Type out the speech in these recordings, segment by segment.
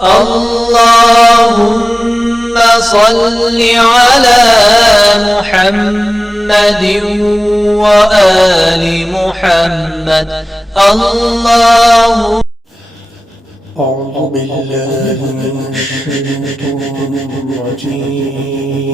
اللهم صل على محمد وآل محمد. اللهم أعوذ بالله من الشيطان الرجيم.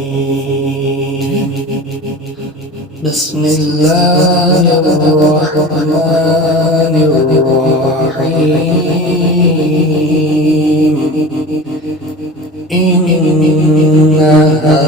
بسم الله الرحمن الرحيم. إن هذا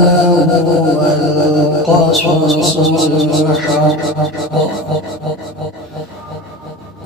لهو القصص الحق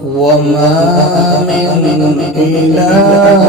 وما من إله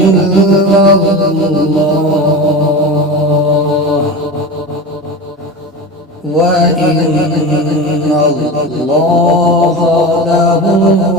إلا الله وإن الله لهو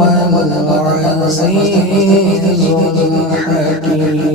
العزيز الحكيم.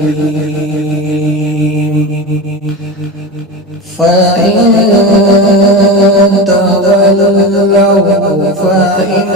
فإن تولوا فإن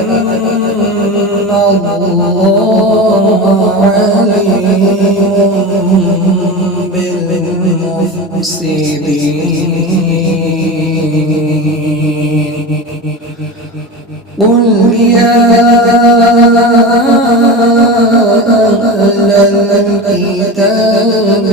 الله عليم بالمفسدين. قل يا أهل الكتاب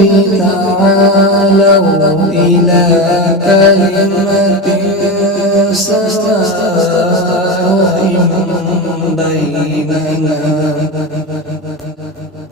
تعالوا إلى كلمة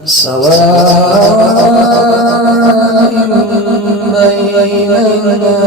سواء بيننا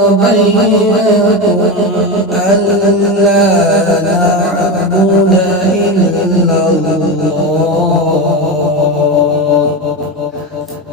وبينكم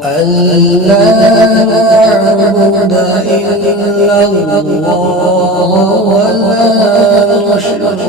ألا نعبد إلا الله ولا نشرك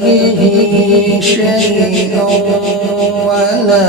به شيئا ولا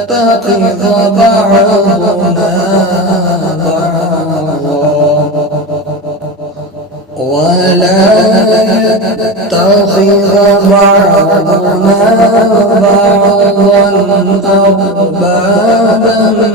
يتخذ بعضنا بعضا أربابا من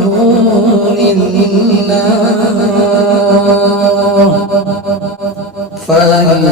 دون الله. فإن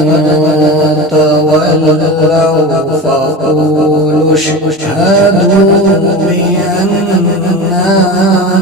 تولوا فقولوا اشهدوا بأننا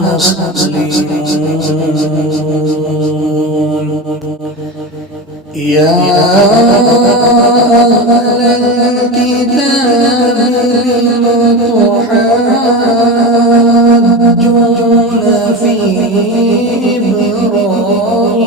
مسلمون. يا أهل الكتاب لم تحاجون في إبراهيم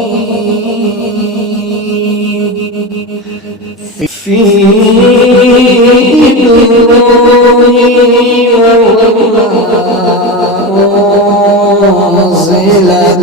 وأنزلت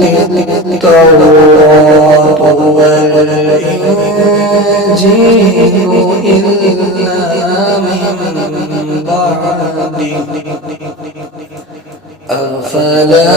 التوراة والإنجيل إلا من بعده أفلا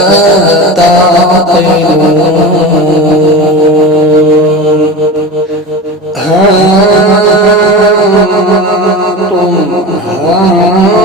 تعقلون. أنتم هؤلاء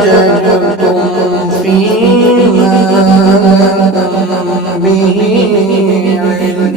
حاججتم فيما لكم به علم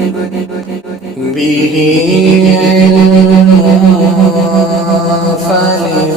فلم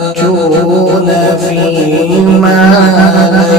تحاجون فيما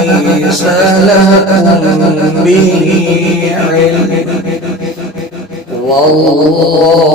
ليس لكم به علم والله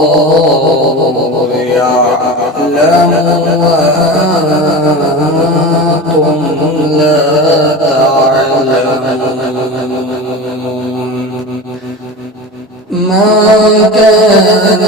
يعلم وأنتم لا تعلمون. ما كان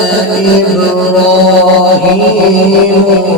إبراهيم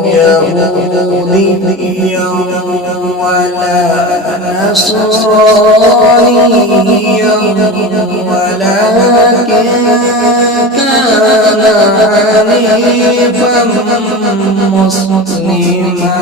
يهوديا ولا نصرانيا ولكن كان حنيفا مسلما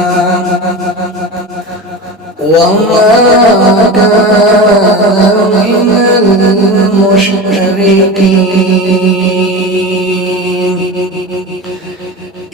وما كان من المشركين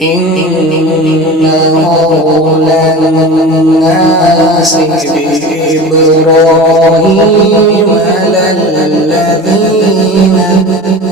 إن أولى الناس بإبراهيم للذين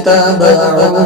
اتبعوه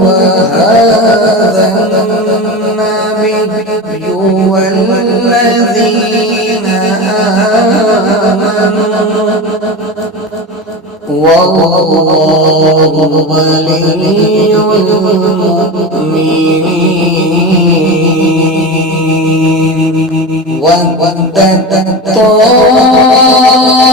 وهذا النبي والذين آمنوا والله ولي المؤمنين ودت طائفة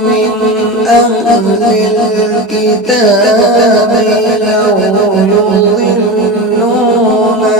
من أهل الكتاب لو يضلونكم وما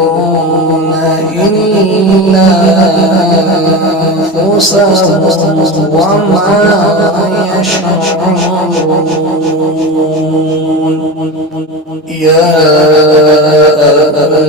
يضلون إلا أنفسهم وما يشعرون يا أهل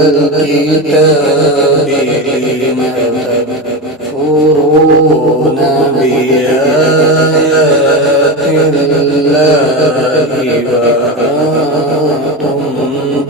الكتاب لم تكفرون بآيات الله وأنتم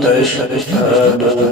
تشهدون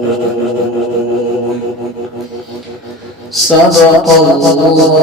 صدق الله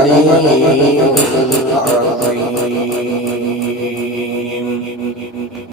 العلي